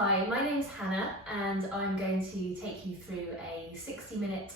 Hi, my name's Hannah and I'm going to take you through a 60-minute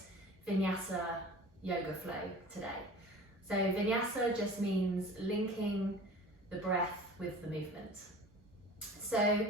Vinyasa yoga flow today. So Vinyasa just means linking the breath with the movement. So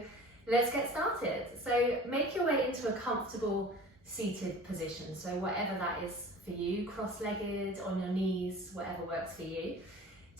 let's get started. So make your way into a comfortable seated position. So whatever that is for you, cross-legged, on your knees, whatever works for you.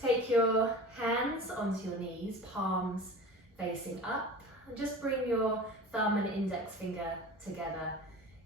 Take your hands onto your knees, palms facing up. And just bring your thumb and index finger together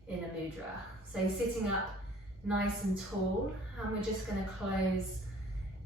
in a mudra. So sitting up nice and tall, and we're just going to close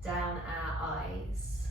down our eyes.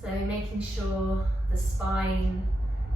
So making sure the spine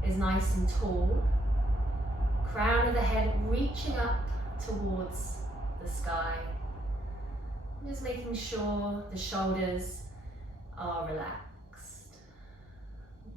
is nice and tall, crown of the head reaching up towards the sky. Just making sure the shoulders are relaxed.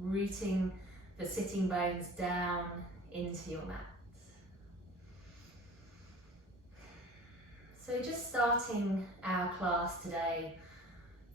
Rooting the sitting bones down into your mat. So just starting our class today,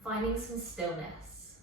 finding some stillness.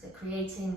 So creating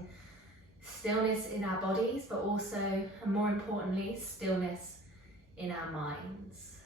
stillness in our bodies, but also, and more importantly, stillness in our minds.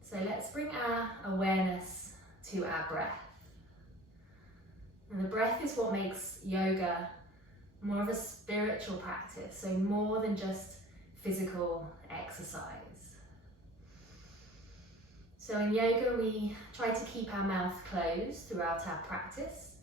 So let's bring our awareness to our breath. And the breath is what makes yoga more of a spiritual practice, so more than just physical exercise. So in yoga, we try to keep our mouth closed throughout our practice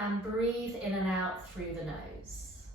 and breathe in and out through the nose.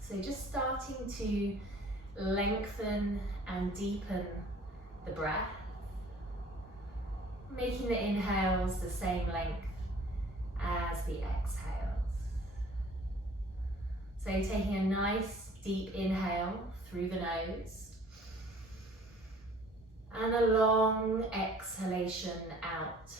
So just starting to lengthen and deepen the breath, making the inhales the same length as the exhales. So taking a nice deep inhale through the nose and a long exhalation out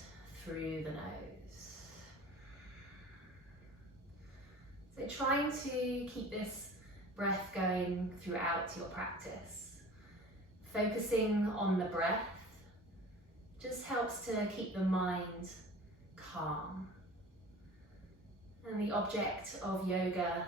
through the nose. So trying to keep this breath going throughout your practice. Focusing on the breath just helps to keep the mind calm. And the object of yoga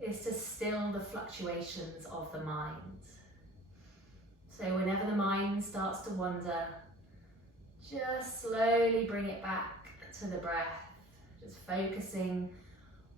is to still the fluctuations of the mind. So whenever the mind starts to wander, just slowly bring it back to the breath, just focusing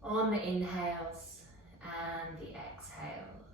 on the inhales and the exhales.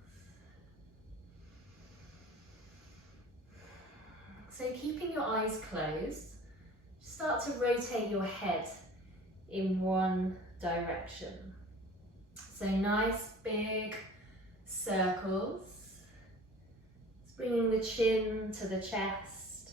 So keeping your eyes closed, start to rotate your head in one direction. So nice big circles. Just bringing the chin to the chest,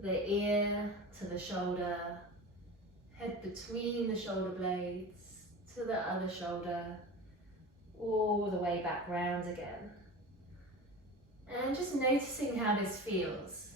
the ear to the shoulder, head between the shoulder blades to the other shoulder, all the way back round again. And just noticing how this feels.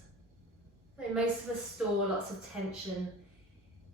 So most of us store lots of tension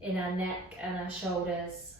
in our neck and our shoulders.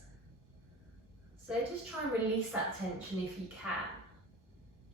So just try and release that tension if you can.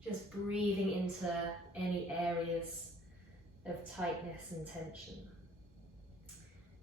Just breathing into any areas of tightness and tension.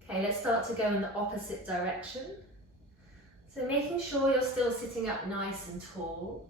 Okay, let's start to go in the opposite direction. So making sure you're still sitting up nice and tall,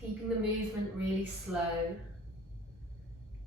keeping the movement really slow,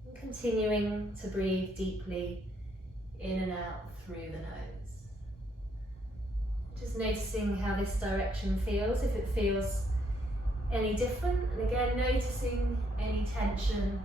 and continuing to breathe deeply in and out through the nose. Just noticing how this direction feels, if it feels any different, and again noticing any tension,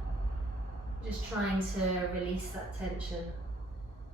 just trying to release that tension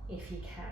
if you can.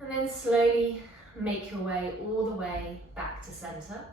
And then slowly make your way all the way back to center.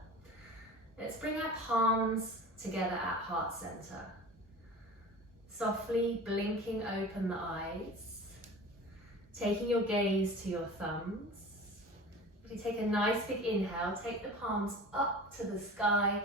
Let's bring our palms together at heart center. Softly blinking open the eyes. Taking your gaze to your thumbs. If you take a nice big inhale, take the palms up to the sky.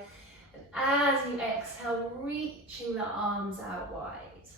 And as you exhale, reaching the arms out wide.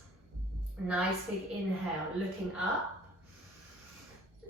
Nice big inhale, looking up.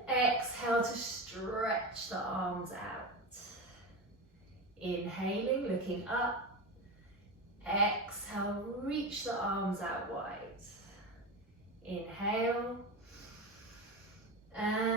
Exhale to stretch the arms out. Inhaling, looking up. Exhale, reach the arms out wide. Inhale. And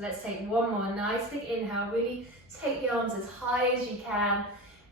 So let's take one more nice big inhale, really take the arms as high as you can,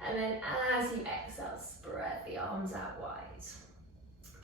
and then as you exhale, spread the arms out wide.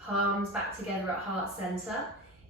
Palms back together at heart center,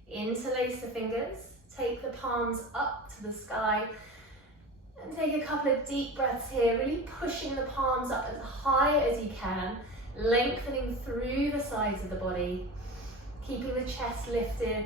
interlace the fingers, take the palms up to the sky, and take a couple of deep breaths here, really pushing the palms up as high as you can, lengthening through the sides of the body, keeping the chest lifted.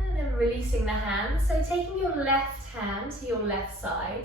And then releasing the hands. So taking your left hand to your left side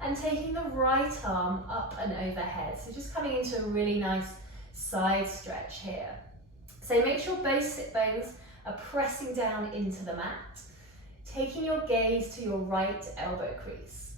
and taking the right arm up and overhead. So just coming into a really nice side stretch here. So make sure both sit bones are pressing down into the mat. Taking your gaze to your right elbow crease.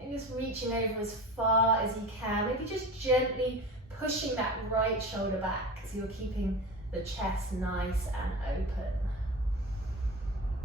And just reaching over as far as you can. Maybe just gently pushing that right shoulder back so you're keeping the chest nice and open.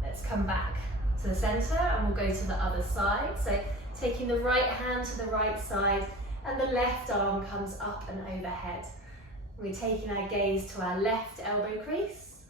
Let's come back to the center and we'll go to the other side. So taking the right hand to the right side and the left arm comes up and overhead. We're taking our gaze to our left elbow crease.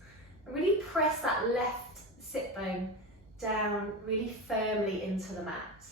And really press that left sit bone down really firmly into the mat.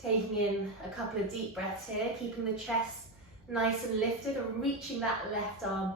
Taking in a couple of deep breaths here, keeping the chest nice and lifted and reaching that left arm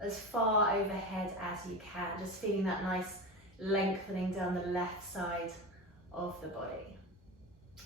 as far overhead as you can. Just feeling that nice lengthening down the left side of the body.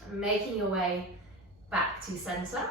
And making your way back to center.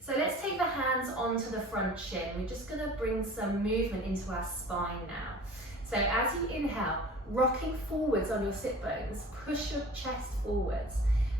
So let's take the hands onto the front shin. We're just going to bring some movement into our spine now. So as you inhale, rocking forwards on your sit bones, push your chest forwards.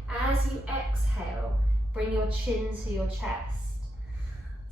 As you exhale, bring your chin to your chest.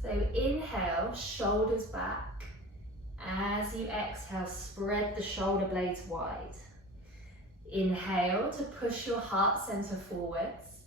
So inhale, shoulders back. As you exhale, spread the shoulder blades wide. Inhale to push your heart center forwards.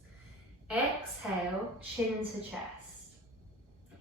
Exhale, chin to chest.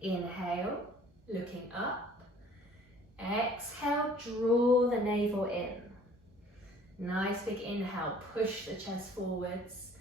Inhale, looking up. Exhale, draw the navel in. Nice big inhale, push the chest forwards.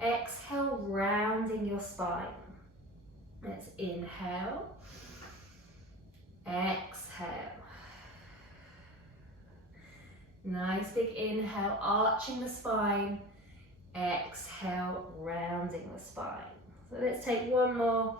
Exhale, rounding your spine. Let's inhale. Exhale. Nice big inhale, arching the spine. Exhale, rounding the spine. So let's take one more.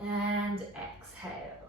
And exhale.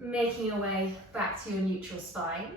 Making your way back to your neutral spine.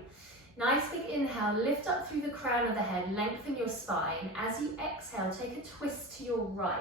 Nice big inhale, lift up through the crown of the head, lengthen your spine. As you exhale, take a twist to your right.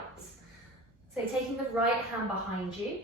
So taking the right hand behind you,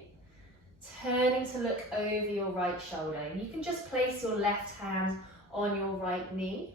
turning to look over your right shoulder. You can just place your left hand on your right knee.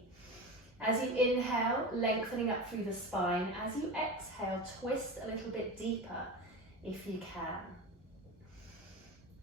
As you inhale, lengthening up through the spine. As you exhale, twist a little bit deeper if you can.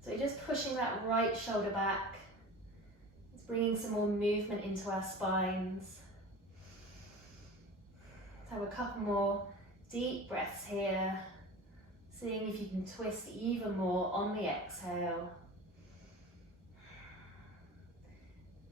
So just pushing that right shoulder back. It's bringing some more movement into our spines. Let's have a couple more deep breaths here. Seeing if you can twist even more on the exhale.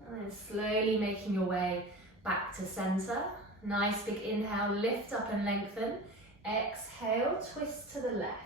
And then slowly making your way back to center. Nice big inhale, lift up and lengthen. Exhale, twist to the left.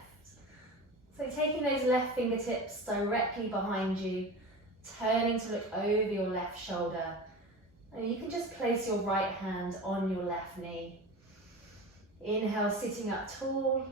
So taking those left fingertips directly behind you, turning to look over your left shoulder. And you can just place your right hand on your left knee. Inhale, sitting up tall.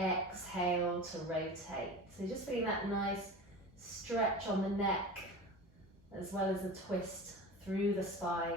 Exhale to rotate. So just feeling that nice stretch on the neck, as well as a twist through the spine.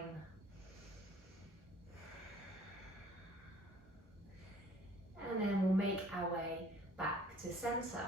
And then we'll make our way back to center.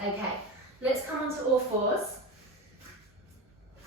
Okay, let's come onto all fours.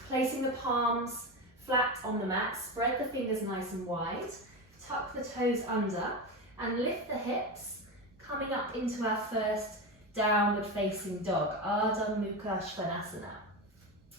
Placing the palms flat on the mat, spread the fingers nice and wide, tuck the toes under, and lift the hips, coming up into our first downward facing dog, Ardha Mukha Svanasana.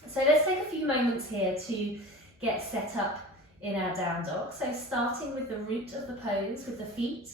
So let's take a few moments here to get set up in our down dog. So starting with the root of the pose with the feet.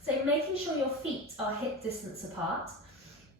So making sure your feet are hip distance apart,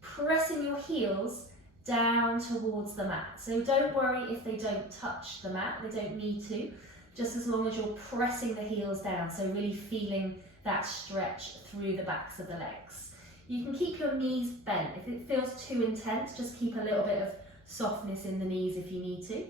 pressing your heels down towards the mat. So don't worry if they don't touch the mat, they don't need to, just as long as you're pressing the heels down, so really feeling that stretch through the backs of the legs. You can keep your knees bent. If it feels too intense, just keep a little bit of softness in the knees if you need to.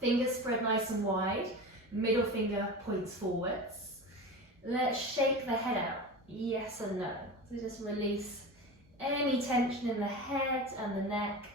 Fingers spread nice and wide, middle finger points forwards. Let's shake the head out, yes and no. So just release any tension in the head and the neck,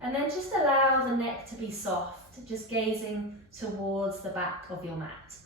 and then just allow the neck to be soft, just gazing towards the back of your mat.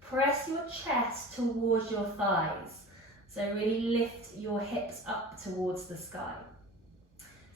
Press your chest towards your thighs, so really lift your hips up towards the sky.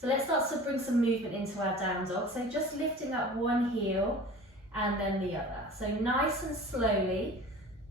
So let's start to bring some movement into our down dog. So just lifting up one heel and then the other. So nice and slowly,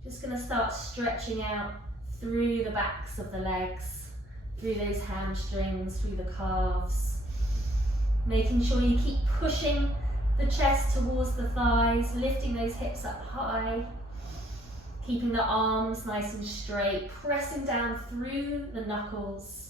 just going to start stretching out through the backs of the legs, through those hamstrings, through the calves. Making sure you keep pushing the chest towards the thighs, lifting those hips up high. Keeping the arms nice and straight, pressing down through the knuckles.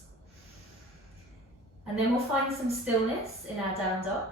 And then we'll find some stillness in our down dog.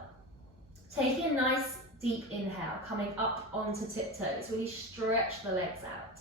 Taking a nice deep inhale, coming up onto tiptoes, really stretch the legs out.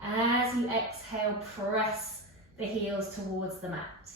As you exhale, press the heels towards the mat.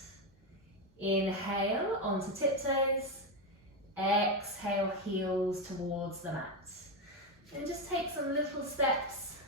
Inhale onto tiptoes, exhale heels towards the mat. And just take some little steps,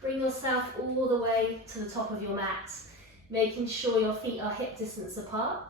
bring yourself all the way to the top of your mat, making sure your feet are hip distance apart.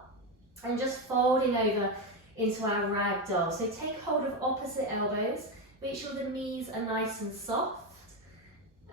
And just folding over into our rag doll. So take hold of opposite elbows, make sure the knees are nice and soft,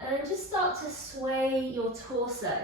and then just start to sway your torso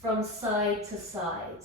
from side to side.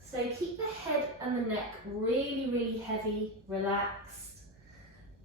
So keep the head and the neck really, really heavy, relaxed.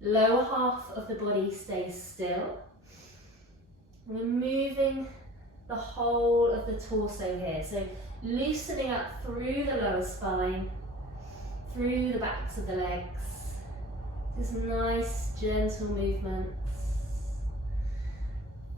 Lower half of the body stays still. We're moving the whole of the torso here. So loosening up through the lower spine, through the backs of the legs. Just nice, gentle movements.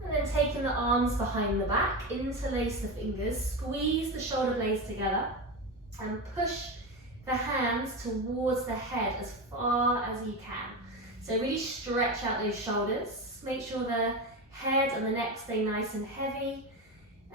And then taking the arms behind the back, interlace the fingers, squeeze the shoulder blades together, and push the hands towards the head as far as you can. So really stretch out those shoulders. Make sure the head and the neck stay nice and heavy.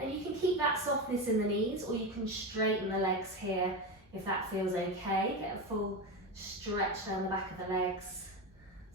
And you can keep that softness in the knees, or you can straighten the legs here if that feels okay. Get a full stretch down the back of the legs.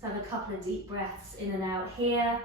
So have a couple of deep breaths in and out here.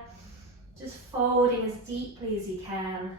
Just folding as deeply as you can.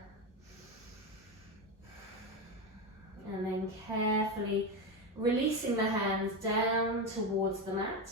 And then carefully releasing the hands down towards the mat.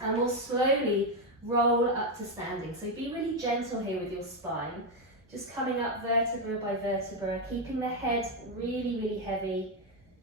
And we'll slowly roll up to standing. So be really gentle here with your spine. Just coming up vertebra by vertebra, keeping the head really, really heavy,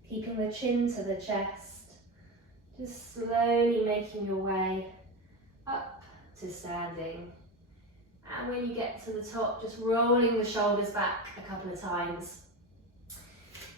keeping the chin to the chest. Just slowly making your way up to standing. And when you get to the top, just rolling the shoulders back a couple of times.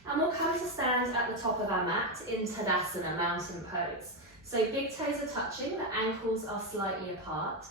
And we'll come to stand at the top of our mat in Tadasana, mountain pose. So big toes are touching, the ankles are slightly apart.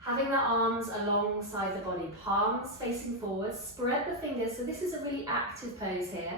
Having the arms alongside the body, palms facing forward, spread the fingers. So this is a really active pose here.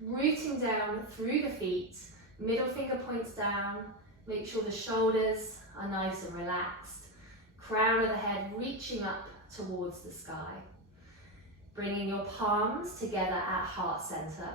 Rooting down through the feet, middle finger points down. Make sure the shoulders are nice and relaxed. Crown of the head reaching up towards the sky. Bringing your palms together at heart center.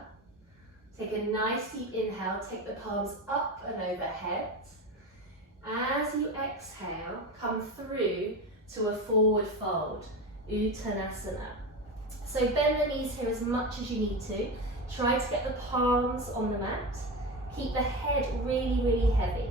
Take a nice deep inhale, take the palms up and overhead. As you exhale, come through to a forward fold, Uttanasana. So bend the knees here as much as you need to. Try to get the palms on the mat. Keep the head really, really heavy.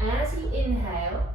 As you inhale,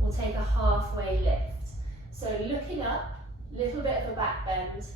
we'll take a halfway lift. So looking up, little bit of a back bend.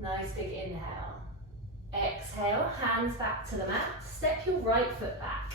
Nice big inhale. Exhale, hands back to the mat. Step your right foot back.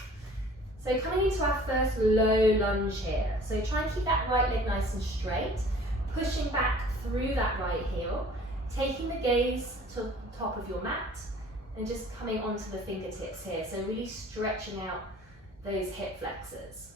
So coming into our first low lunge here. So try and keep that right leg nice and straight. Pushing back through that right heel. Taking the gaze to the top of your mat. And just coming onto the fingertips here. So really stretching out those hip flexors.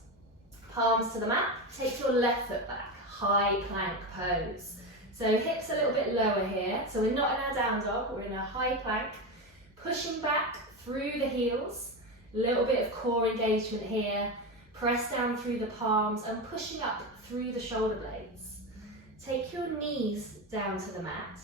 Palms to the mat. Take your left foot back. High plank pose. So hips a little bit lower here. So we're not in our down dog, we're in a high plank. Pushing back through the heels. Little bit of core engagement here. Press down through the palms and pushing up through the shoulder blades. Take your knees down to the mat.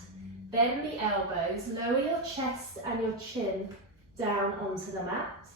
Bend the elbows, lower your chest and your chin down onto the mat.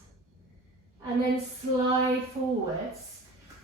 And then slide forwards,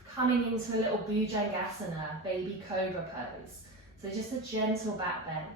coming into a little Bhujangasana, baby cobra pose. So just a gentle back bend.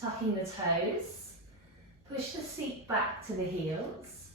Tucking the toes, push the seat back to the heels,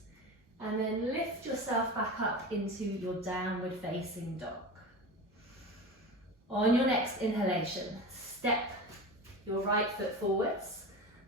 and then lift yourself back up into your downward facing dog. On your next inhalation, step your right foot forwards.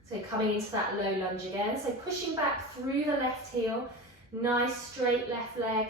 So coming into that low lunge again. So pushing back through the left heel, nice straight left leg,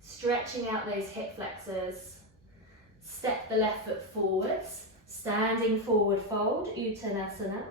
stretching out those hip flexors. Step the left foot forwards, standing forward fold, Uttanasana.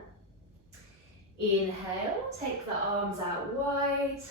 Inhale, take the arms out wide.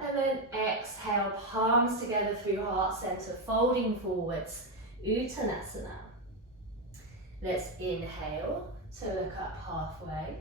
And then exhale, palms together through heart center, folding forwards, Uttanasana. Let's inhale to look up halfway.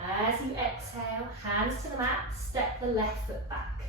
As you exhale, hands to the mat, step the left foot back.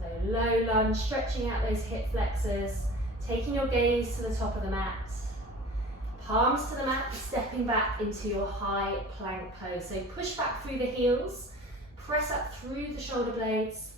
So low lunge, stretching out those hip flexors, taking your gaze to the top of the mat. Palms to the mat, stepping back into your high plank pose. So push back through the heels, press up through the shoulder blades,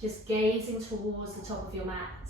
just gazing towards the top of your mat.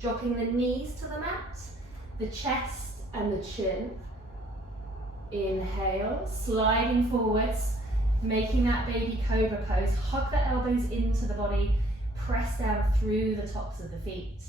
Dropping the knees to the mat, the chest and the chin. Inhale, sliding forwards, making that baby cobra pose. Hug the elbows into the body, press down through the tops of the feet.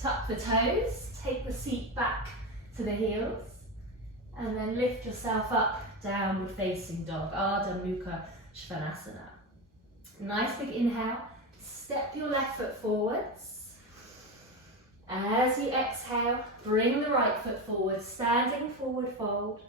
Tuck the toes, take the seat back to the heels, and then lift yourself up, downward facing dog, Ardha Mukha Svanasana. Nice big inhale, step your left foot forwards. As you exhale, bring the right foot forward, standing forward fold.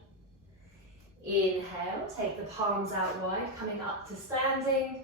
Inhale, take the palms out wide, coming up to standing,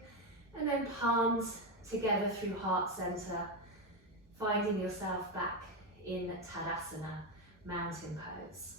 and then palms together through heart center, finding yourself back in Tadasana, mountain pose.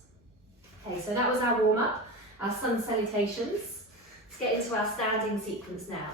Okay, so that was our warm-up, our sun salutations. Let's get into our standing sequence now.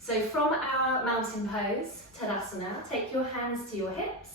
So from our mountain pose, Tadasana, take your hands to your hips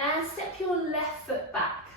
and step your left foot back.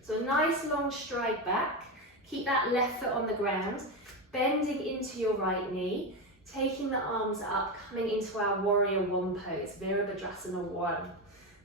So a nice long stride back. Keep that left foot on the ground, bending into your right knee, taking the arms up, coming into our warrior one pose, Virabhadrasana 1.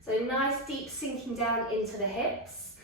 So nice deep sinking down into the hips,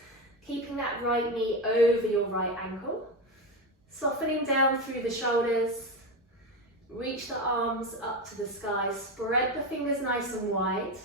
keeping that right knee over your right ankle, softening down through the shoulders, reach the arms up to the sky, spread the fingers nice and wide,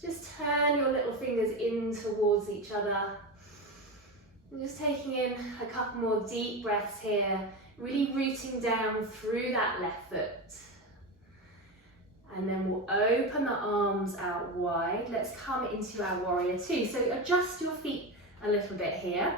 just turn your little fingers in towards each other, and just taking in a couple more deep breaths here, really rooting down through that left foot. And then we'll open the arms out wide. Let's come into our warrior two. So adjust your feet a little bit here.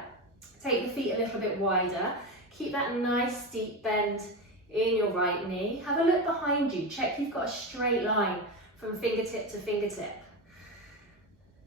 Take the feet a little bit wider. Keep that nice deep bend in your right knee. Have a look behind you. Check you've got a straight line from fingertip to fingertip.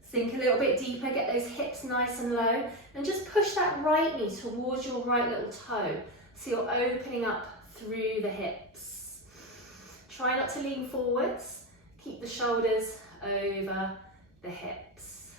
Sink a little bit deeper, get those hips nice and low, and just push that right knee towards your right little toe. So you're opening up through the hips. Try not to lean forwards. Keep the shoulders over the hips.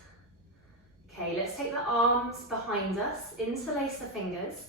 Okay, let's take the arms behind us, interlace the fingers.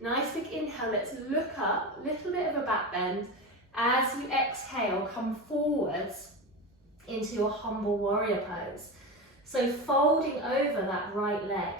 Nice big inhale, let's look up, little bit of a back bend. As you exhale, come forwards into your humble warrior pose. So folding over that right leg,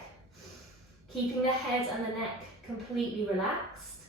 keeping the head and the neck completely relaxed.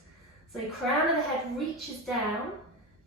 So crown of the head reaches down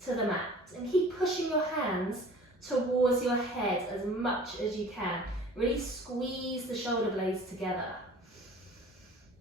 to the mat, and keep pushing your hands towards your head as much as you can. Really squeeze the shoulder blades together.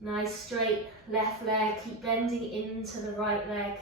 Nice straight left leg, keep bending into the right leg.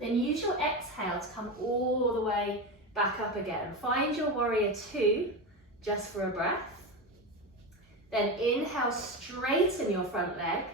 Then use your exhale to come all the way back up again. Find your warrior two, just for a breath. Then inhale, straighten your front leg.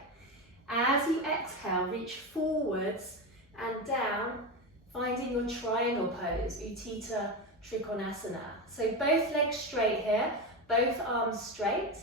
As you exhale, reach forwards and down, finding your triangle pose, Utthita Trikonasana. So both legs straight here, both arms straight.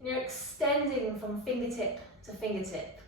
And you're extending from fingertip to fingertip.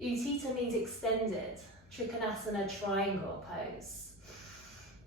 Utthita means extended, Trikonasana triangle pose.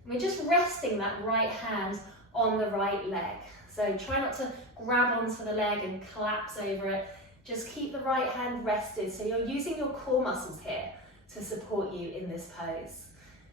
And we're just resting that right hand on the right leg. So try not to grab onto the leg and collapse over it. Just keep the right hand rested. So you're using your core muscles here to support you in this pose.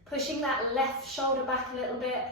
Pushing that left shoulder back a little bit,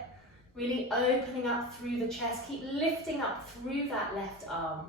really opening up through the chest. Keep lifting up through that left arm.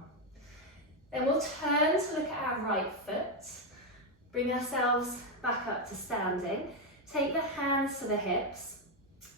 Then we'll turn to look at our right foot. Bring ourselves back up to standing. Take the hands to the hips.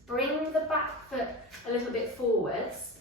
Bring the back foot a little bit forwards.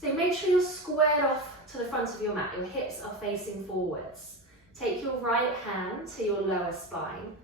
So make sure you're squared off to the front of your mat. Your hips are facing forwards. Take your right hand to your lower spine.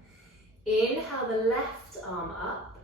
Inhale the left arm up.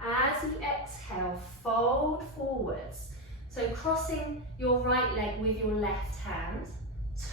As you exhale, fold forwards. So crossing your right leg with your left hand.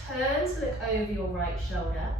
Turn to look over your right shoulder.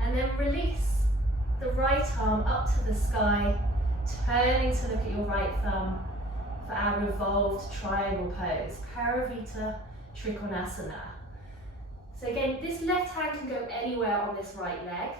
And then release the right arm up to the sky. Turning to look at your right thumb for our revolved triangle pose. Paravita Trikonasana. So again, this left hand can go anywhere on this right leg.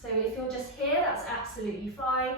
So if you're just here, that's absolutely fine.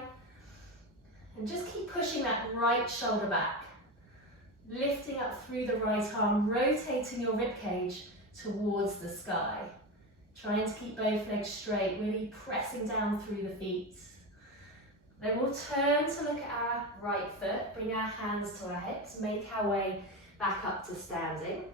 And just keep pushing that right shoulder back. Lifting up through the right arm, rotating your ribcage towards the sky. Trying to keep both legs straight, really pressing down through the feet. Then we'll turn to look at our right foot, bring our hands to our hips, make our way back up to standing.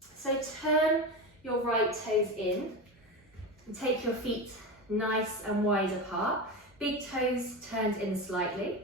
So turn your right toes in and take your feet nice and wide apart. Big toes turned in slightly.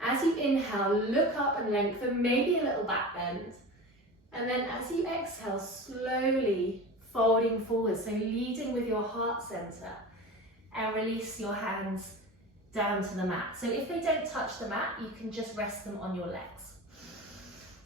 As you inhale, look up and lengthen, maybe a little back bend. And then as you exhale, slowly folding forward, so leading with your heart center, and release your hands down to the mat. So if they don't touch the mat, you can just rest them on your legs.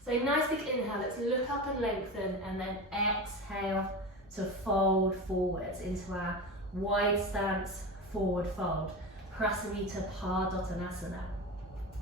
So nice big inhale, let's look up and lengthen, and then exhale to fold forwards into our wide stance forward fold, Prasarita Padottanasana.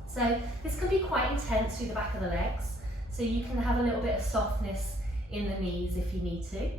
So this can be quite intense through the back of the legs, so you can have a little bit of softness in the knees if you need to.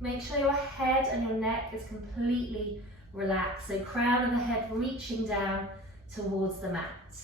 Make sure your head and your neck is completely relaxed, so crown of the head reaching down towards the mat.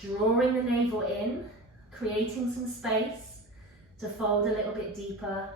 Drawing the navel in, creating some space to fold a little bit deeper.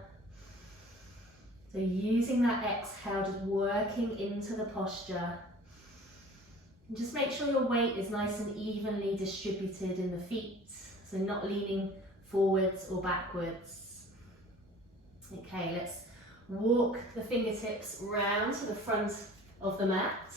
So using that exhale, just working into the posture. And just make sure your weight is nice and evenly distributed in the feet, so not leaning forwards or backwards. Okay, let's walk the fingertips round to the front of the mat.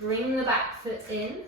Bring the back foot in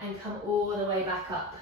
and come all the way back up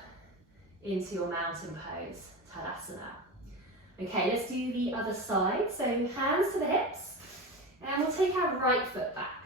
into your mountain pose, Tadasana. Okay, let's do the other side. So hands to the hips, and we'll take our right foot back.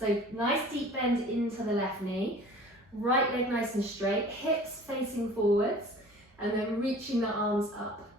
So nice deep bend into the left knee, right leg nice and straight, hips facing forwards, and then reaching the arms up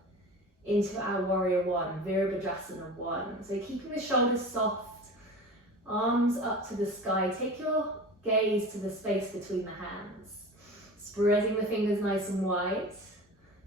into our warrior one, Virabhadrasana 1. So keeping the shoulders soft, arms up to the sky. Take your gaze to the space between the hands, spreading the fingers nice and wide,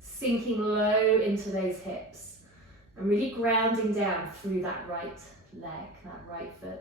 sinking low into those hips, and really grounding down through that right leg, that right foot.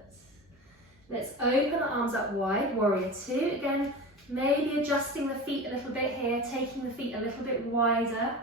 Let's open the arms up wide, warrior 2. Again, maybe adjusting the feet a little bit here, taking the feet a little bit wider.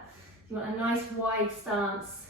You want a nice wide stance,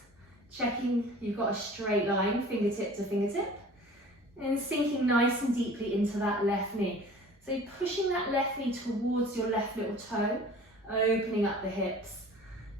checking you've got a straight line, fingertip to fingertip, and sinking nice and deeply into that left knee. So pushing that left knee towards your left little toe, opening up the hips,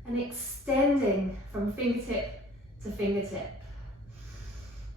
and extending from fingertip to fingertip.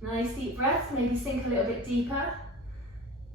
Nice deep breath, maybe sink a little bit deeper.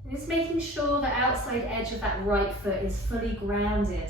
And just making sure the outside edge of that right foot is fully grounded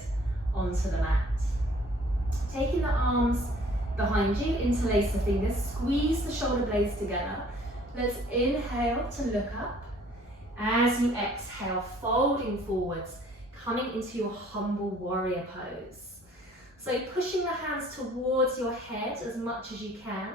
onto the mat. Taking the arms behind you, interlace the fingers, squeeze the shoulder blades together. Let's inhale to look up. As you exhale, folding forwards, coming into your humble warrior pose. So pushing the hands towards your head as much as you can.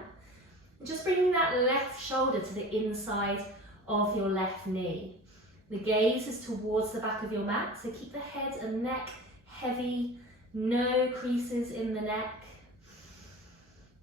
And just bringing that left shoulder to the inside of your left knee. The gaze is towards the back of your mat, so keep the head and neck heavy, no creases in the neck.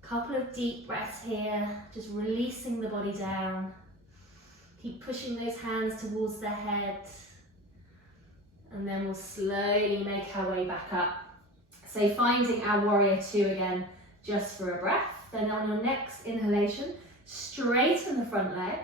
Couple of deep breaths here, just releasing the body down. Keep pushing those hands towards the head. And then we'll slowly make our way back up. So finding our warrior 2 again, just for a breath. Then on your next inhalation, straighten the front leg.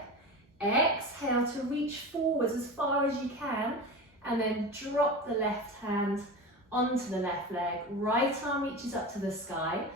Exhale to reach forwards as far as you can and then drop the left hand onto the left leg. Right arm reaches up to the sky.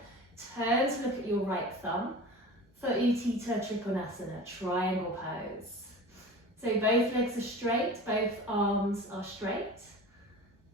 Turn to look at your right thumb for Utthita Trikonasana, triangle pose. So both legs are straight, both arms are straight.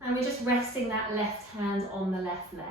And we're just resting that left hand on the left leg.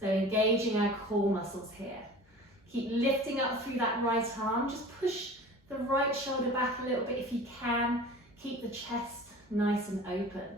So engaging our core muscles here. Keep lifting up through that right arm. Just push the right shoulder back a little bit if you can. Keep the chest nice and open.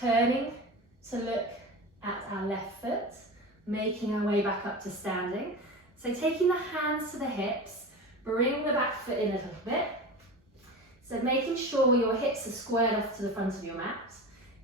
Turning to look at our left foot, making our way back up to standing. So taking the hands to the hips, bring the back foot in a little bit. So making sure your hips are squared off to the front of your mat.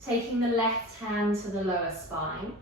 Taking the left hand to the lower spine.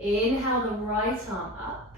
Inhale the right arm up.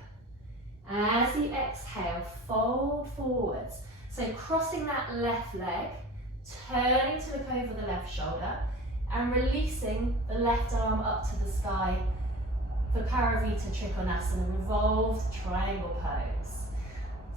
As you exhale, fold forwards. So crossing that left leg, turning to look over the left shoulder and releasing the left arm up to the sky for Paravita Trikonasana, revolved triangle pose.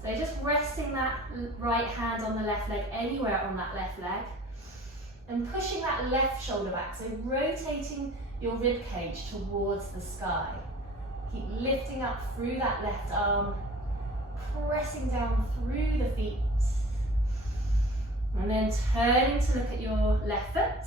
So just resting that right hand on the left leg, anywhere on that left leg, and pushing that left shoulder back, so rotating your rib cage towards the sky. Keep lifting up through that left arm, pressing down through the feet, and then turning to look at your left foot.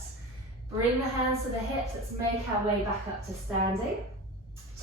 Bring the hands to the hips. Let's make our way back up to standing.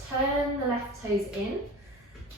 Turn the left toes in.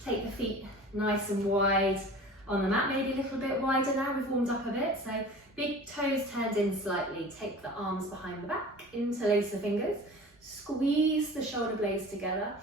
Take the feet nice and wide on the mat, maybe a little bit wider now. We've warmed up a bit, so big toes turned in slightly. Take the arms behind the back, interlace the fingers, squeeze the shoulder blades together.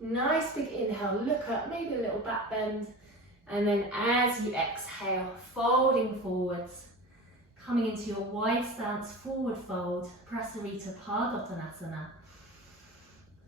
Nice big inhale, look up, maybe a little back bend. And then as you exhale, folding forwards, coming into your wide stance, forward fold, Prasarita Padottanasana.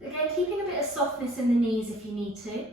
Again, keeping a bit of softness in the knees if you need to.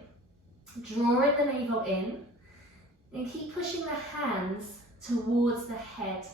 Drawing the navel in, and keep pushing the hands towards the head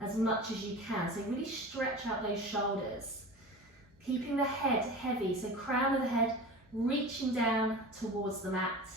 as much as you can. So really stretch out those shoulders. Keeping the head heavy, so crown of the head reaching down towards the mat.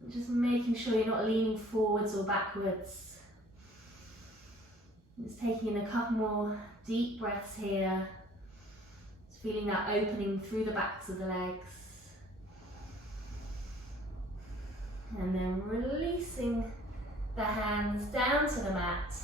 And just making sure you're not leaning forwards or backwards. Just taking in a couple more deep breaths here. Just feeling that opening through the backs of the legs. And then releasing the hands down to the mat.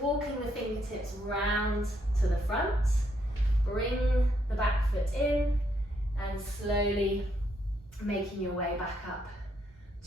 Walking the fingertips round to the front. Bring the back foot in and slowly making your way back up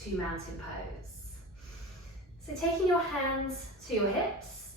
to mountain pose. So taking your hands to your hips,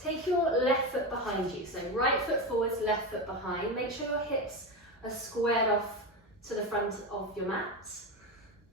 take your left foot behind you. So right foot forwards, left foot behind. Make sure your hips are squared off to the front of your mat.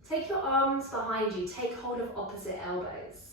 Take your arms behind you, take hold of opposite elbows.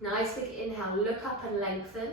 Nice big inhale, look up and lengthen.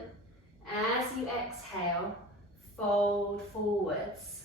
As you exhale, fold forwards,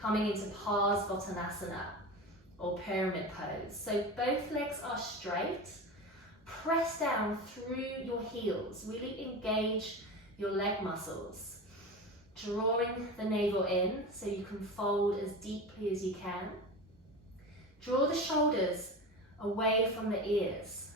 coming into Parsvottanasana or pyramid pose. So both legs are straight. Press down through your heels, really engage your leg muscles. Drawing the navel in so you can fold as deeply as you can. Draw the shoulders away from the ears.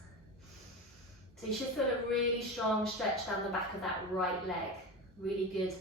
So you should feel a really strong stretch down the back of that right leg. Really good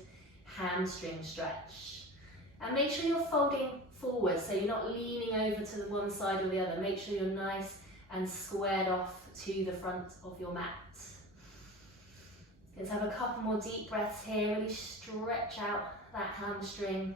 hamstring stretch. And make sure you're folding forward, so you're not leaning over to the one side or the other. Make sure you're nice and squared off to the front of your mat. Let's have a couple more deep breaths here. Really stretch out that hamstring,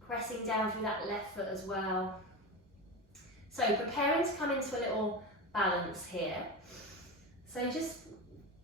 pressing down through that left foot as well. So preparing to come into a little balance here. So just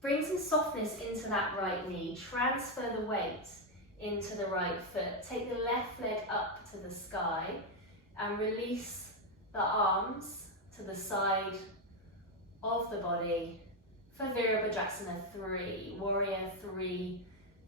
bring some softness into that right knee. Transfer the weight into the right foot. Take the left leg up to the sky and release the arms to the side of the body for Virabhadrasana 3, Warrior 3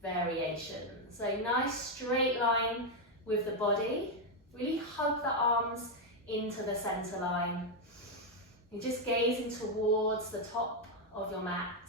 variation. So nice straight line with the body. Really hug the arms into the center line. You're just gazing towards the top of your mat,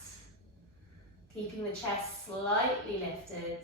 keeping the chest slightly lifted.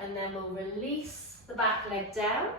And then we'll release the back leg down.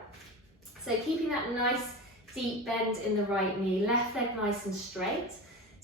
So keeping that nice deep bend in the right knee, left leg nice and straight.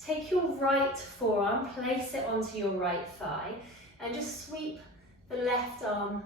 Take your right forearm, place it onto your right thigh, And just sweep the left arm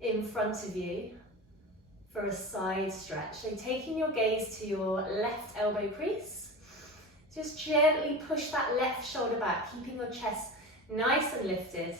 in front of you for a side stretch. So taking your gaze to your left elbow crease, just gently push that left shoulder back, keeping your chest nice and lifted.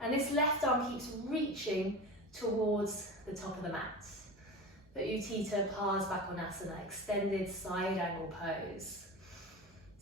And this left arm keeps reaching towards the top of the mat. The Utthita Parsvakonasana, extended side angle pose.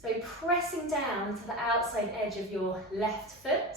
So pressing down into the outside edge of your left foot.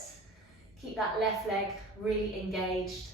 Keep that left leg really engaged.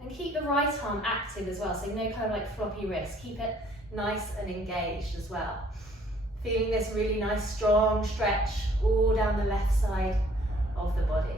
And keep the right arm active as well, so no kind of like floppy wrist. Keep it nice and engaged as well. Feeling this really nice strong stretch all down the left side of the body.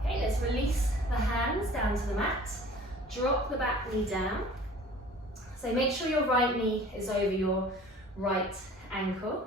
Okay, let's release the hands down to the mat. Drop the back knee down. So make sure your right knee is over your right ankle.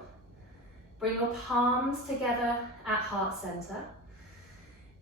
Bring your palms together at heart center.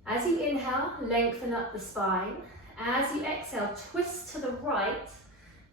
As you inhale, lengthen up the spine. As you exhale, twist to the right,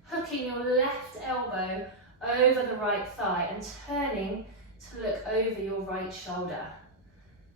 hooking your left elbow over the right thigh and turning to look over your right shoulder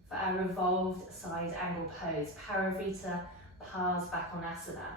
for a revolved side angle pose, Paravita Parsvakonasana.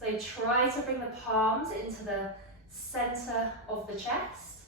So try to bring the palms into the center of the chest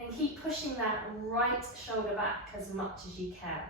and keep pushing that right shoulder back as much as you can.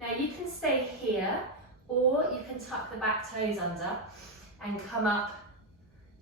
Now you can stay here, or you can tuck the back toes under and come up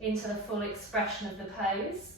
into the full expression of the pose,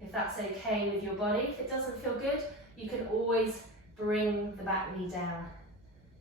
if that's okay with your body. If it doesn't feel good, you can always bring the back knee down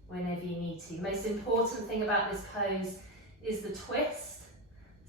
whenever you need to. Most important thing about this pose is the twist,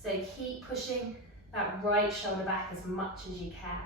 so keep pushing that right shoulder back as much as you can.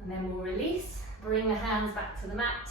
And then we'll release, bring the hands back to the mat,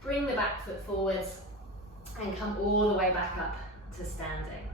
bring the back foot forwards and come all the way back up to standing.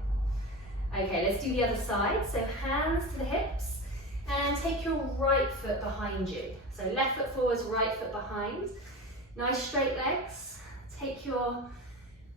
Okay, let's do the other side. So hands to the hips and take your right foot behind you. So left foot forwards, right foot behind. Nice straight legs. Take your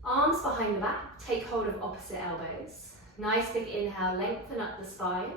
arms behind the back. Take hold of opposite elbows. Nice big inhale, lengthen up the spine.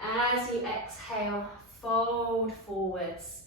As you exhale, fold forwards.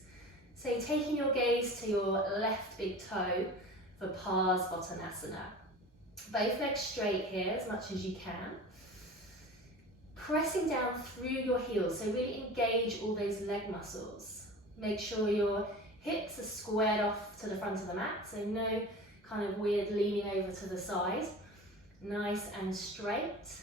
So taking your gaze to your left big toe for Parsvakonasana. Both legs straight here as much as you can. Pressing down through your heels, so really engage all those leg muscles. Make sure your hips are squared off to the front of the mat, so no kind of weird leaning over to the side. Nice and straight.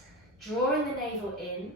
Drawing the navel in,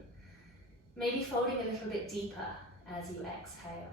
maybe folding a little bit deeper as you exhale.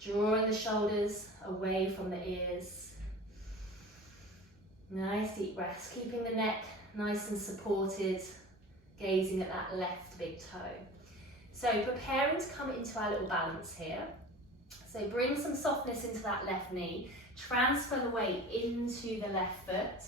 Drawing the shoulders away from the ears. Nice deep breaths, keeping the neck nice and supported, gazing at that left big toe. So preparing to come into our little balance here. So bring some softness into that left knee, transfer the weight into the left foot,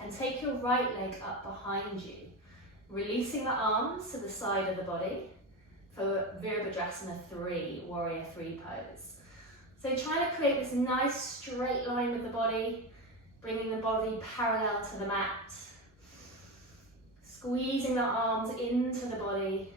and take your right leg up behind you, releasing the arms to the side of the body for Virabhadrasana 3, Warrior 3 pose. So trying to create this nice straight line with the body, bringing the body parallel to the mat, squeezing the arms into the body.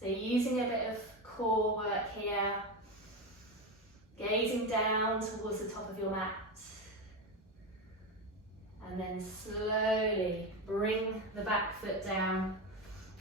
So using a bit of core work here, gazing down towards the top of your mat. And then slowly bring the back foot down,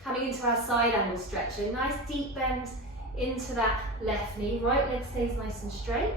coming into our side angle stretch. So nice deep bend into that left knee, right leg stays nice and straight.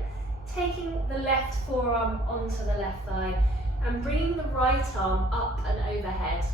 Taking the left forearm onto the left thigh and bringing the right arm up and overhead.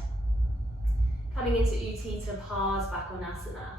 Coming into Utthita Parsvakonasana.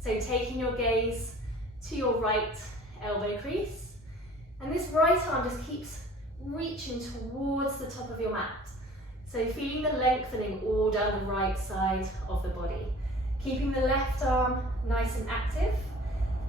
So taking your gaze to your right elbow crease. And this right arm just keeps reaching towards the top of your mat. So feeling the lengthening all down the right side of the body. Keeping the left arm nice and active.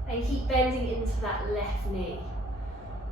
And keep bending into that left knee.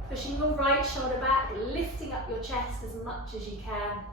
Pushing your right shoulder back, lifting up your chest as much as you can.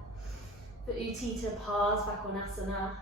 For Utthita Parsvakonasana,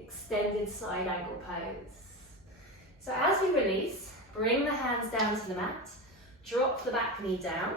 extended side angle pose. So as we release, bring the hands down to the mat, drop the back knee down.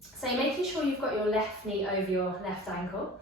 So making sure you've got your left knee over your left ankle.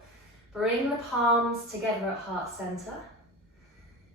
Bring the palms together at heart center.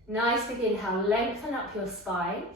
Nice big inhale, lengthen up your spine.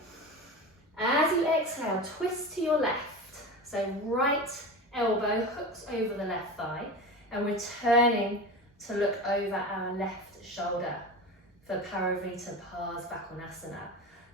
As you exhale, twist to your left. So right elbow hooks over the left thigh, and we're turning to look over our left shoulder for Parivrtta Parsvakonasana.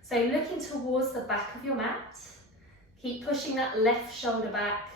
So looking towards the back of your mat, keep pushing that left shoulder back.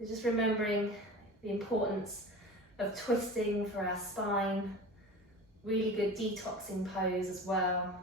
Just remembering the importance of twisting for our spine. Really good detoxing pose as well.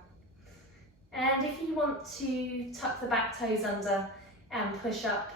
And if you want to tuck the back toes under and push up,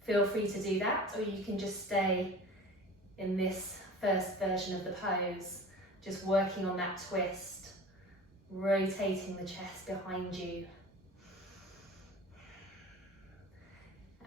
feel free to do that, or you can just stay in this first version of the pose, just working on that twist, rotating the chest behind you.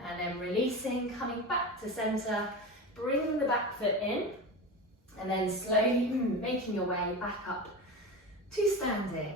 And then releasing, coming back to center, bringing the back foot in, and then slowly making your way back up to standing.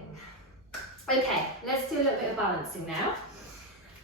Okay, let's do a little bit of balancing now.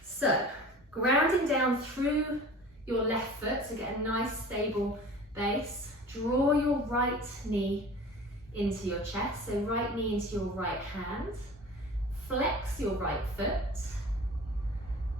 So, grounding down through your left foot to get a nice stable base. Draw your right knee into your chest, so right knee into your right hand. Flex your right foot.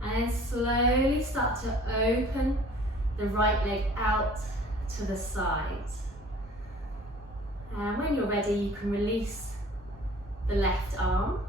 And then slowly start to open the right leg out to the side. And when you're ready, you can release the left arm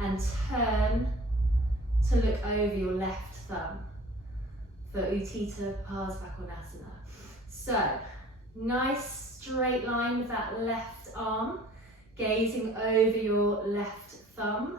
and turn to look over your left thumb for Utthita Parsvakonasana. So, nice straight line with that left arm, gazing over your left thumb,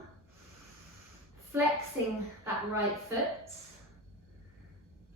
flexing that right foot.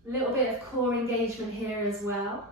A little bit of core engagement here as well.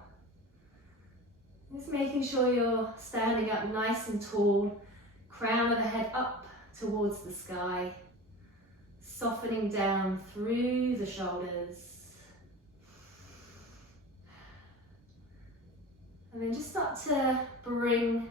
Just making sure you're standing up nice and tall, crown of the head up towards the sky, softening down through the shoulders. And then just start to bring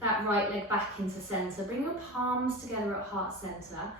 that right leg back into center. Bring your palms together at heart center.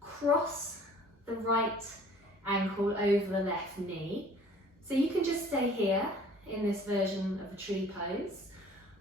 Cross the right ankle over the left knee. So you can just stay here in this version of a tree pose,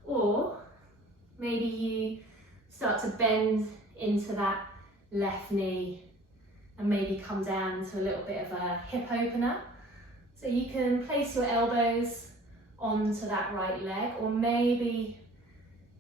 or maybe you start to bend into that left knee and maybe come down to a little bit of a hip opener. So you can place your elbows onto that right leg, or maybe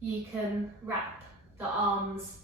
you can wrap the arms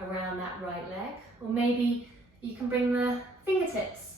around that right leg, or maybe you can bring the fingertips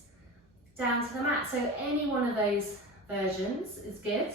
down to the mat. So any one of those versions is good.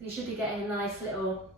You should be getting a nice little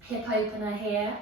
hip opener here,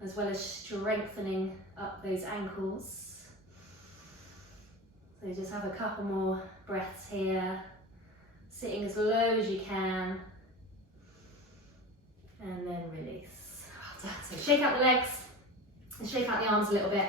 as well as strengthening up those ankles. So just have a couple more breaths here, sitting as low as you can, and then release. Well done. So shake out the legs and shake out the arms a little bit.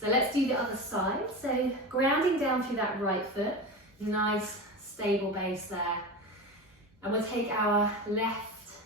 So let's do the other side. So grounding down through that right foot, nice stable base there. And we'll take our left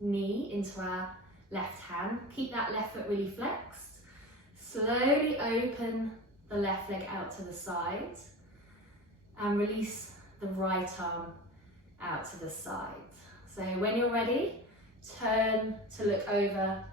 knee into our left hand. Keep that left foot really flexed. Slowly open the left leg out to the side and release the right arm out to the side. So when you're ready, turn to look over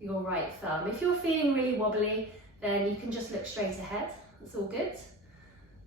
your right thumb. If you're feeling really wobbly, then you can just look straight ahead. It's all good.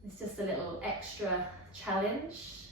It's just a little extra challenge.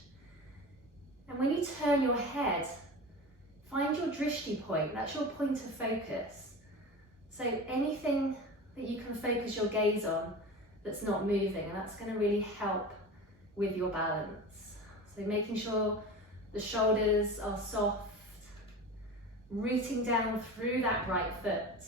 And when you turn your head, find your drishti point. That's your point of focus. So anything that you can focus your gaze on that's not moving, and that's going to really help with your balance. So making sure the shoulders are soft, rooting down through that right foot.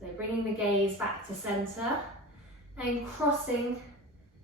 So bringing the gaze back to center and crossing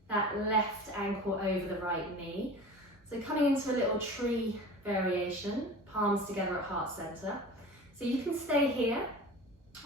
that left ankle over the right knee. So coming into a little tree variation, palms together at heart center. So you can stay here,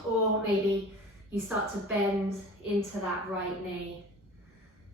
or maybe you start to bend into that right knee.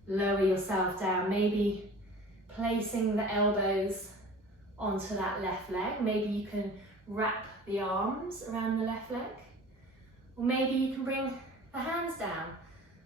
Lower yourself down, maybe placing the elbows onto that left leg. Maybe you can wrap the arms around the left leg, or maybe you can bring the hands down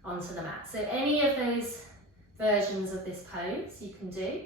onto the mat. So any of those versions of this pose you can do.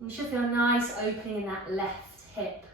You should feel nice opening in that left hip,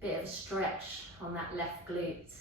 bit of a stretch on that left glute.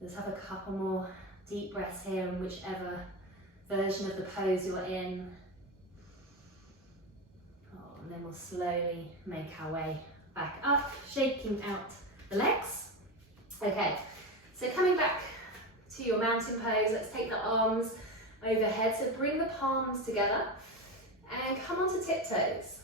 Let's have a couple more deep breaths here in whichever version of the pose you're in. Oh, and then we'll slowly make our way back up, shaking out the legs. Okay, so coming back to your mountain pose, let's take the arms overhead. So bring the palms together and come onto tiptoes.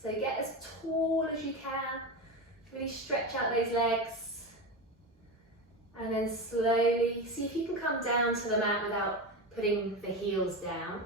So get as tall as you can, really stretch out those legs. And then slowly, see if you can come down to the mat without putting the heels down.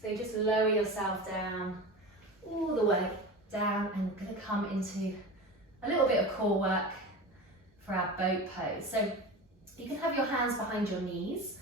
So just lower yourself down, all the way down, and we're going to come into a little bit of core work for our boat pose. So you can have your hands behind your knees.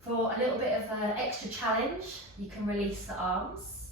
For a little bit of an extra challenge, you can release the arms.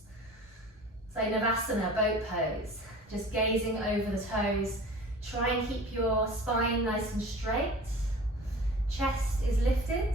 So Navasana, boat pose, just gazing over the toes. Try and keep your spine nice and straight. Chest is lifted.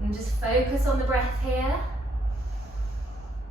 And just focus on the breath here.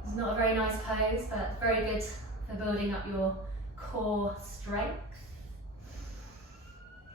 It's not a very nice pose, but very good for building up your core strength.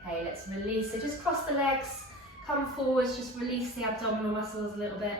Okay, let's release. So just cross the legs, come forwards, just release the abdominal muscles a little bit.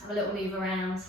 Have a little move around.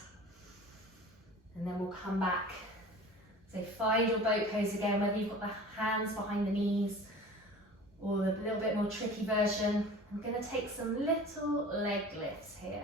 And then we'll come back. So find your boat pose again, whether you've got the hands behind the knees or the little bit more tricky version. I'm going to take some little leg lifts here.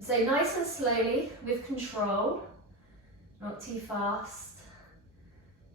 So nice and slowly, with control, not too fast.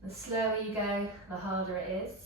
The slower you go, the harder it is.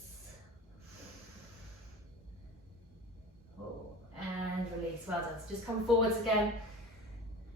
And release, well done. So just come forwards again,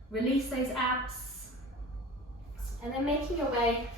release those abs, and then making your way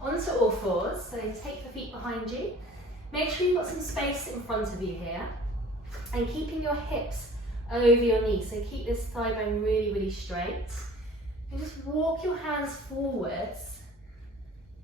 onto all fours. So take the feet behind you, make sure you've got some space in front of you here, and keeping your hips over your knees. So keep this thigh bone really, really straight, and just walk your hands forwards,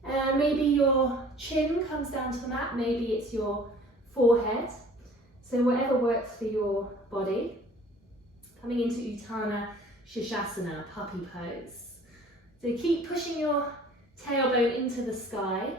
and maybe your chin comes down to the mat, maybe it's your forehead. So whatever works for your body. Coming into Utthana Shishasana, puppy pose. So keep pushing your tailbone into the sky.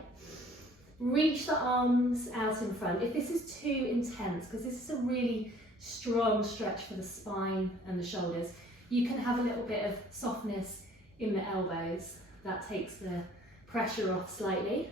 Reach the arms out in front. If this is too intense, because this is a really strong stretch for the spine and the shoulders, you can have a little bit of softness in the elbows. That takes the pressure off slightly.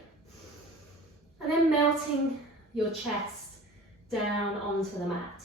And then melting your chest down onto the mat.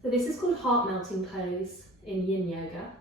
So this is called heart melting pose in Yin Yoga.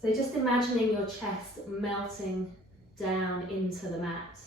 So just imagining your chest melting down into the mat.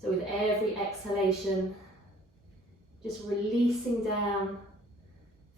So with every exhalation, just releasing down,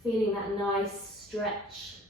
feeling that nice stretch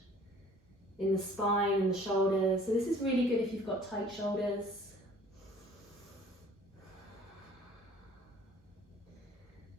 in the spine and the shoulders. So this is really good if you've got tight shoulders.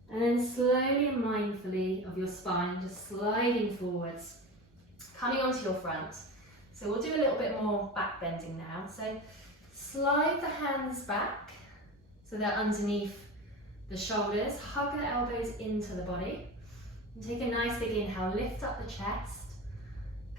And then slowly and mindfully of your spine, just sliding forwards, coming onto your front. So we'll do a little bit more back bending now. So slide the hands back so they're underneath the shoulders. Hug the elbows into the body. And take a nice big inhale, lift up the chest.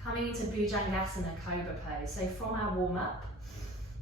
Coming into Bhujangasana, Cobra pose. So from our warm up,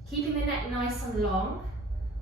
keeping the neck nice and long.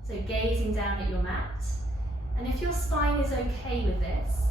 So gazing down at your mat. And if your spine is okay with this,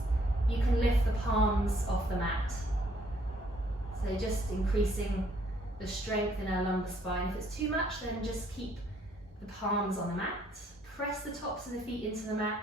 you can lift the palms off the mat. So just increasing the strength in our lumbar spine. If it's too much, then just keep the palms on the mat. Press the tops of the feet into the mat.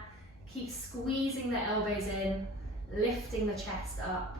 Keep squeezing the elbows in, lifting the chest up.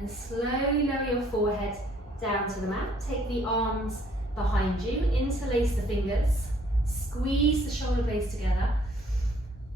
And slowly lower your forehead down to the mat. Take the arms behind you, interlace the fingers. Squeeze the shoulder blades together.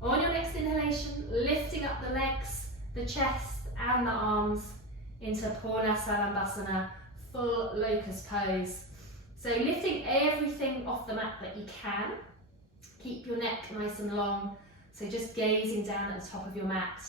On your next inhalation, lifting up the legs, the chest and the arms into Purna Salambhasana, full locust pose. So lifting everything off the mat that you can. Keep your neck nice and long. So just gazing down at the top of your mat.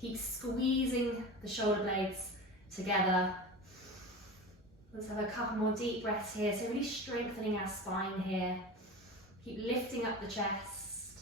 Keep squeezing the shoulder blades together. Let's have a couple more deep breaths here. So really strengthening our spine here. Keep lifting up the chest.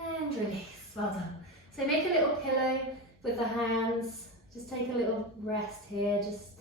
And release, well done. So make a little pillow with the hands. Just take a little rest here. Just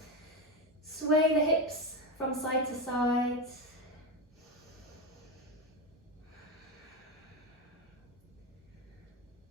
sway the hips from side to side.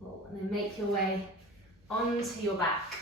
Oh, And then make your way onto your back.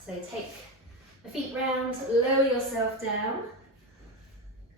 So take the feet round, lower yourself down,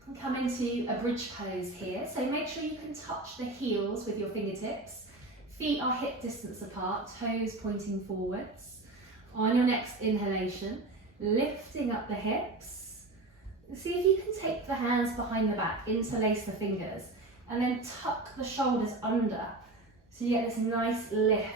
and come into a bridge pose here. So make sure you can touch the heels with your fingertips. Feet are hip distance apart, toes pointing forwards. On your next inhalation, lifting up the hips. See if you can take the hands behind the back, interlace the fingers, and then tuck the shoulders under so you get this nice lift.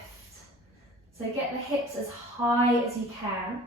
So get the hips as high as you can.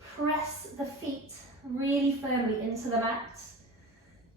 Press the feet really firmly into the mat,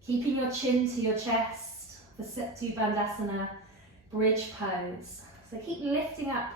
keeping your chin to your chest for Setu Bandhasana, bridge pose. So keep lifting up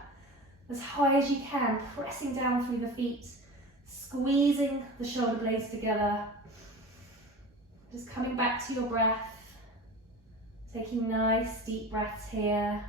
as high as you can, pressing down through the feet, squeezing the shoulder blades together. Just coming back to your breath, taking nice deep breaths here.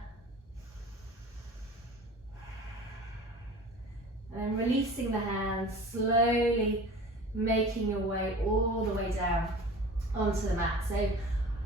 And then releasing the hands, slowly making your way all the way down onto the mat. So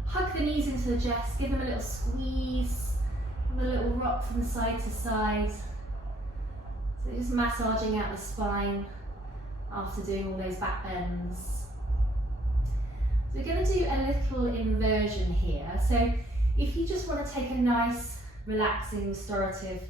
hug the knees into the chest, give them a little squeeze, have a little rock from side to side. So just massaging out the spine after doing all those back bends. So we're going to do a little inversion here. So if you just want to take a nice, relaxing, restorative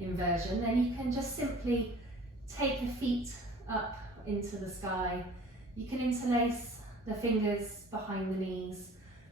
inversion, then you can just simply take the feet up into the sky. You can interlace the fingers behind the knees,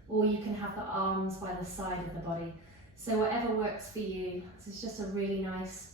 or you can have the arms by the side of the body. So whatever works for you. This is just a really nice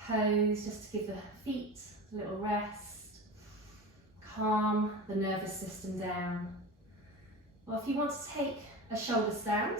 pose, just to give the feet a little rest, calm the nervous system down. Or if you want to take a shoulder stand,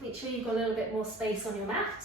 make sure you've got a little bit more space on your mat.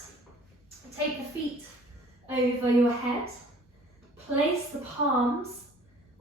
Take the feet over your head, place the palms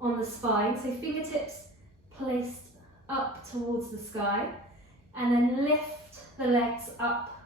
on the spine, so fingertips placed up towards the sky, and then lift the legs up,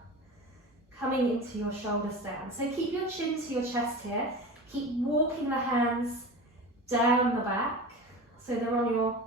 coming into your shoulder stand. So keep your chin to your chest here, keep walking the hands down the back, so they're on your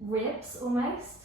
ribs almost,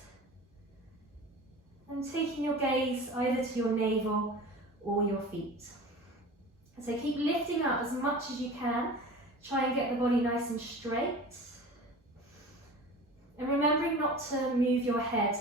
and taking your gaze either to your navel or your feet. So keep lifting up as much as you can. Try and get the body nice and straight. And remembering not to move your head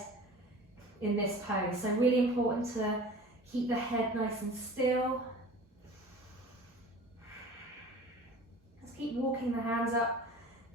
in this pose. So really important to keep the head nice and still. Just keep walking the hands up,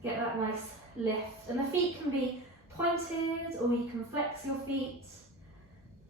get that nice lift. And the feet can be pointed, or you can flex your feet.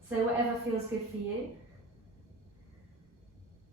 So whatever feels good for you.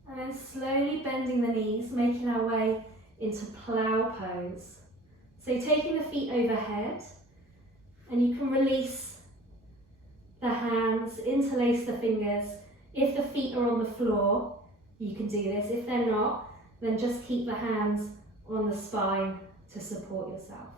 And then slowly bending the knees, making our way into plow pose. So taking the feet overhead, and you can release the hands, interlace the fingers. If the feet are on the floor, you can do this. If they're not, then just keep the hands on the spine to support yourself.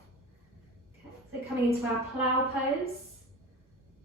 Okay, so coming into our plow pose,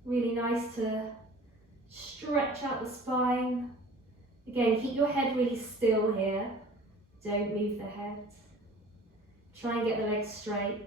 really nice to stretch out the spine. Again, keep your head really still here. Don't move the head. Try and get the legs straight.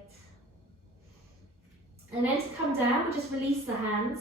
And then to come down, we'll just release the hands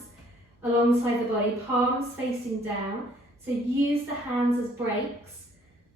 alongside the body, palms facing down. So use the hands as brakes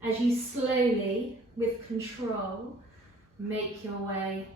as you slowly, with control, make your way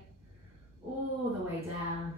all the way down.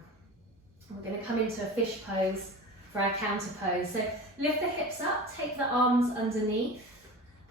We're going to come into a fish pose for our counter pose. So lift the hips up, take the arms underneath,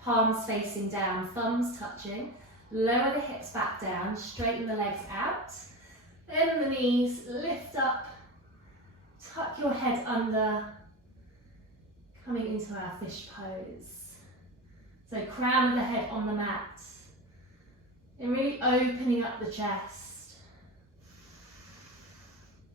palms facing down, thumbs touching. Lower the hips back down, straighten the legs out. Bend the knees, lift up, tuck your head under, coming into our fish pose. So crown of the head on the mat, and really opening up the chest.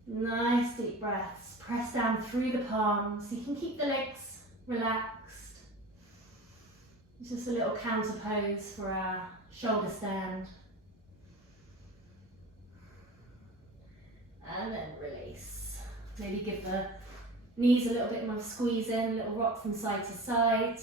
Nice deep breaths, press down through the palms. You can keep the legs relaxed. It's just a little counter pose for our shoulder stand. And then release. Maybe give the knees a little bit more squeeze in, a little rock from side to side.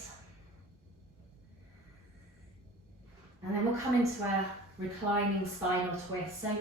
And then we'll come into our reclining spinal twist. So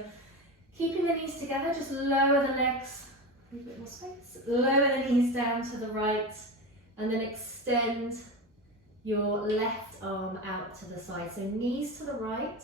keeping the knees together, just lower the legs, a bit more space. Lower the knees down to the right, and then extend your left arm out to the side. So knees to the right,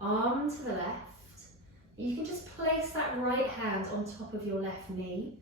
arm to the left. You can just place that right hand on top of your left knee,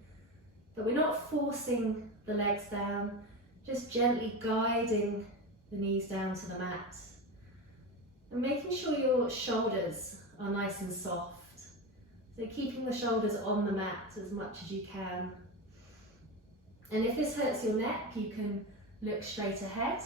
but we're not forcing the legs down, just gently guiding the knees down to the mat. And making sure your shoulders are nice and soft. So keeping the shoulders on the mat as much as you can. And if this hurts your neck, you can look straight ahead.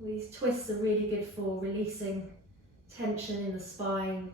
These twists are really good for releasing tension in the spine.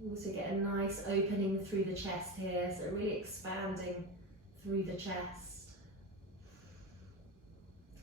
You also get a nice opening through the chest here, so really expanding through the chest.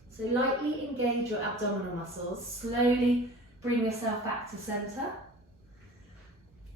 So lightly engage your abdominal muscles, slowly bring yourself back to center.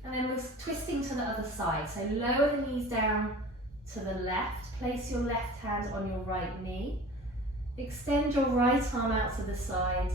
And then we're twisting to the other side. So lower the knees down to the left, place your left hand on your right knee, extend your right arm out to the side,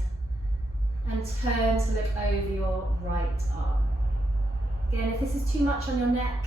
and turn to look over your right arm. Again, if this is too much on your neck,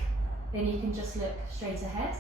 then you can just look straight ahead.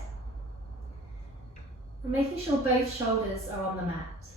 And making sure both shoulders are on the mat.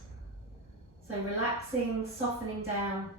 So relaxing, softening down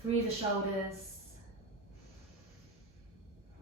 through the shoulders.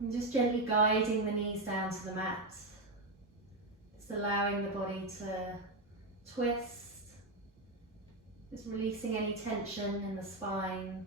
And just gently guiding the knees down to the mat. Just allowing the body to twist. Just releasing any tension in the spine.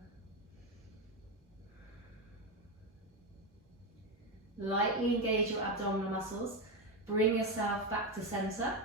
Lightly engage your abdominal muscles. Bring yourself back to center.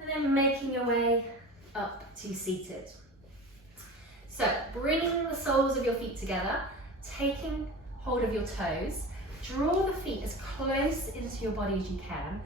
And then making your way up to seated. So bringing the soles of your feet together, taking hold of your toes. Draw the feet as close into your body as you can.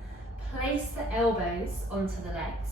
Place the elbows onto the legs.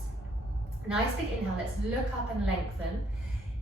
Nice big inhale, let's look up and lengthen.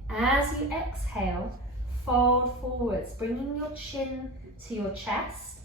As you exhale, fold forwards, bringing your chin to your chest.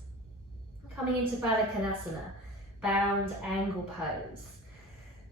Coming into Baddha Konasana, bound angle pose.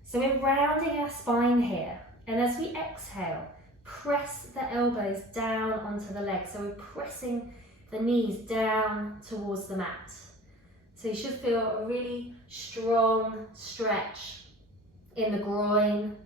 So we're rounding our spine here. And as we exhale, press the elbows down onto the legs. So we're pressing the knees down towards the mat. So you should feel a really strong stretch in the groin,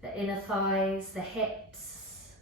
the inner thighs, the hips.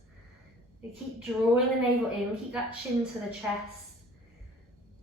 You keep drawing the navel in, keep that chin to the chest,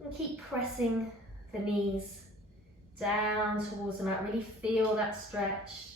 and keep pressing the knees down towards the mat. Really feel that stretch.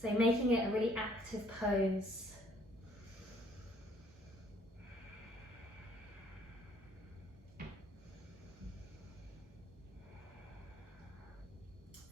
So making it a really active pose.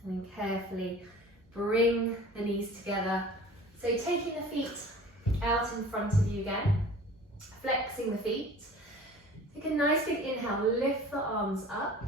And then carefully bring the knees together. So taking the feet out in front of you again, flexing the feet. Take a nice big inhale, lift the arms up.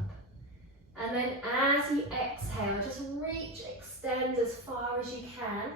And then as you exhale, just reach, extend as far as you can.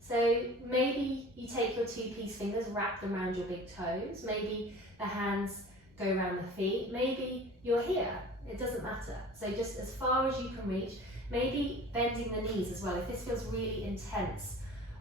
So maybe you take your two peace fingers, wrap them around your big toes. Maybe the hands go around the feet. Maybe you're here, it doesn't matter. So just as far as you can reach. Maybe bending the knees as well. If this feels really intense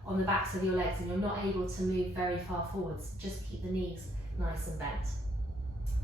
on the backs of your legs and you're not able to move very far forwards, just keep the knees nice and bent.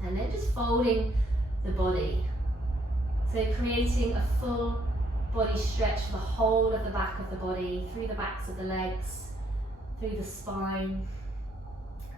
And then just folding the body. So creating a full body stretch for the whole of the back of the body, through the backs of the legs, through the spine.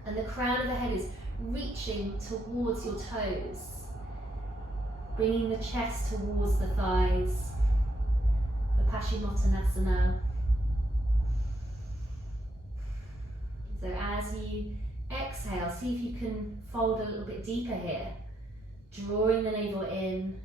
And the crown of the head is reaching towards your toes, bringing the chest towards the thighs. Paschimottanasana. So as you exhale, see if you can fold a little bit deeper here, drawing the navel in.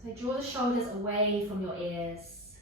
So draw the shoulders away from your ears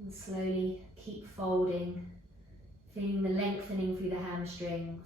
and slowly keep folding, feeling the lengthening through the hamstrings.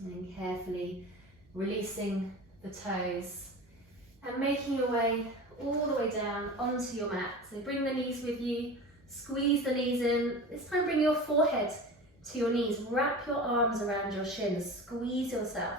And then carefully releasing the toes and making your way all the way down onto your mat. So bring the knees with you, squeeze the knees in. This time bring your forehead to your knees, wrap your arms around your shins, squeeze yourself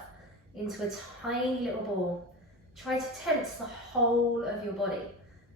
into a tiny little ball. Try to tense the whole of your body.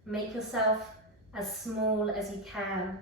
Make yourself as small as you can.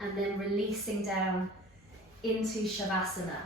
And then releasing down into Shavasana.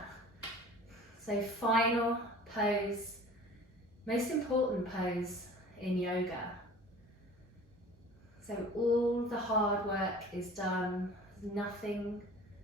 So final pose, most important pose in yoga. So all the hard work is done, there's nothing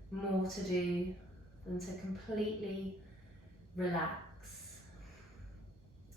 more to do than to completely relax.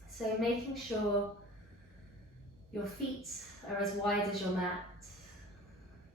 So making sure your feet are as wide as your mat,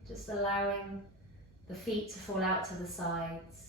just allowing the feet to fall out to the sides,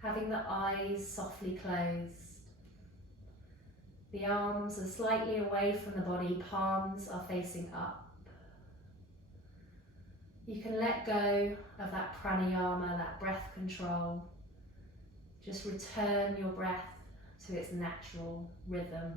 having the eyes softly closed. The arms are slightly away from the body, palms are facing up. You can let go of that pranayama, that breath control. Just return your breath to its natural rhythm.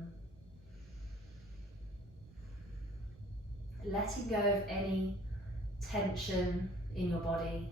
Letting go of any tension in your body.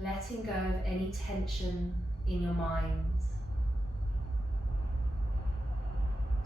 Letting go of any tension in your mind.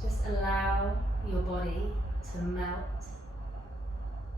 Just allow your body to melt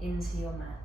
into your mat.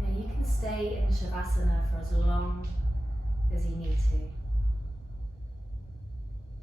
Now you can stay in Shavasana for as long as you need to.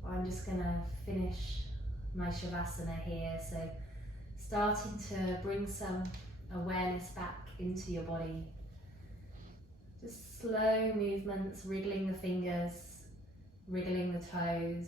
I'm just going to finish my Shavasana here, so starting to bring some awareness back into your body. Just slow movements, wriggling the fingers, wriggling the toes.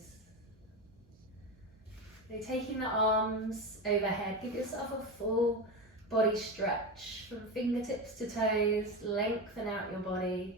So taking the arms overhead, give yourself a full body stretch from fingertips to toes, lengthen out your body.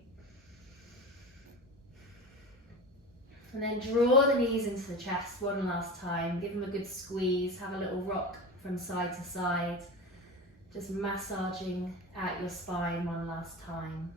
And then draw the knees into the chest one last time, give them a good squeeze, have a little rock from side to side, just massaging out your spine one last time.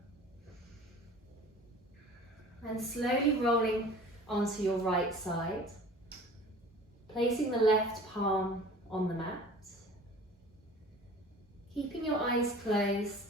And slowly rolling onto your right side, placing the left palm on the mat. Keeping your eyes closed,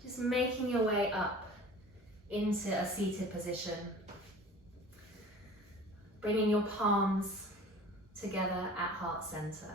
just making your way up into a seated position. Bringing your palms together at heart center.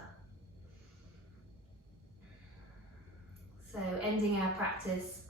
So ending our practice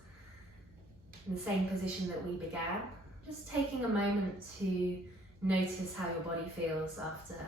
in the same position that we began. Just taking a moment to notice how your body feels after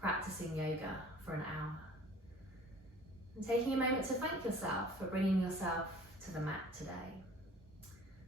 practicing yoga for an hour. And taking a moment to thank yourself for bringing yourself to the mat today.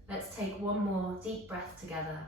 Let's take one more deep breath together.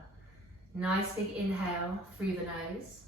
Nice big inhale through the nose.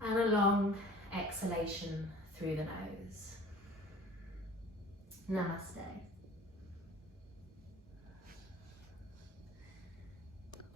And a long exhalation through the nose. Namaste.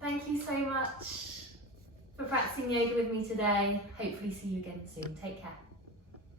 Thank you so much for practicing yoga with me today. Hopefully see you again soon. Take care.